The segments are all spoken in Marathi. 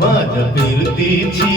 माझ्या फिरतीची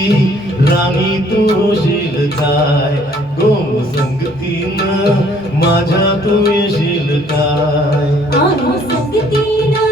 राणी तू होशील काय गोम संगतीनं माझ्या तू येशील काय आर संगतीनं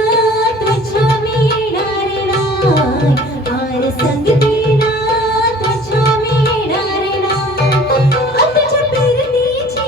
तुझ्या मी येणार नाही आर संगतीनं तुझ्या मी येणार नाही तुझ्या फिरतीची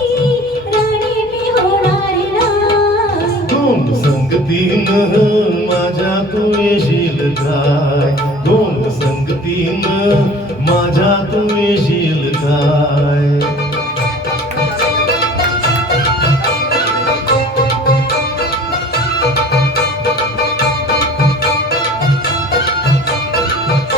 राणी मी होणार नाही गोम संगतीनं माझ्या तू येशील काय गोम संगतीनं माझ्या तू येशील काय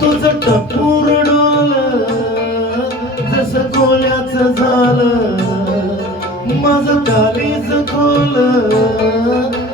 तुझं टपूर डोल जसं कोल्याचं झालं माझं कालीच खोल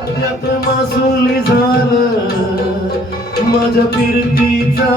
त्यात मासुली झालं माझ्या फिरतीचा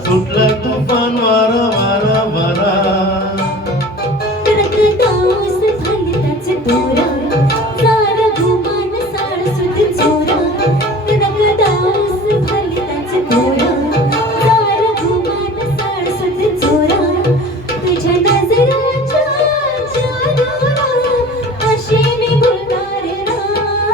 सुटला तुफान वारा वारा वारा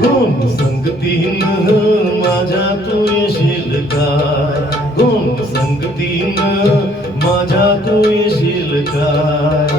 गोम संगतीनं माझ्या तू येशील काय गोम संगतीनं माझ्या तू येशील काय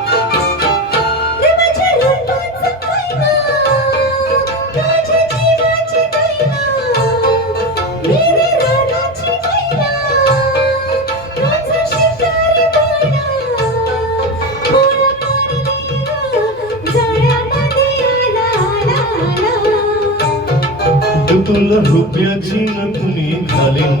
तुला रुपयाची न तुम्ही घालीन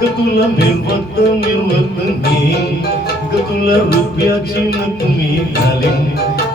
ग तुला मिरवत मिरवत मी ग तुला रुपयाची न तुम्ही घालीन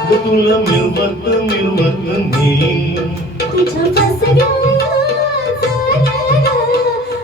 ग तुला मिरवत मिरवत मी तुझ्या फसव्या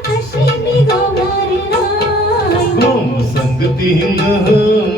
अशी मी गवार नाही गोम संगतीनं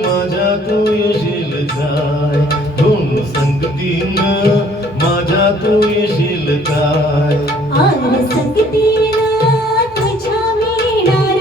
माझ्या तू येशील काय गोम संगतीनं माझ्या तू येशील काय आर संगतीनं तुझ्या मी येणार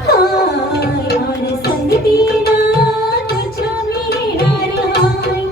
हाय आर संगतीनं तुझ्या मी येणार हाय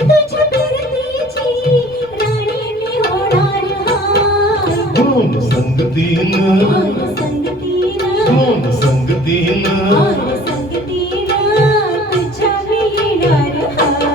तुझ्या फिरतीची राणी मी होणार हाय गोम संगतीनं आर संगतीनं गोम संगतीनं आर संगतीनं तुझ्या मी येणार हाय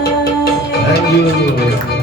Thank you.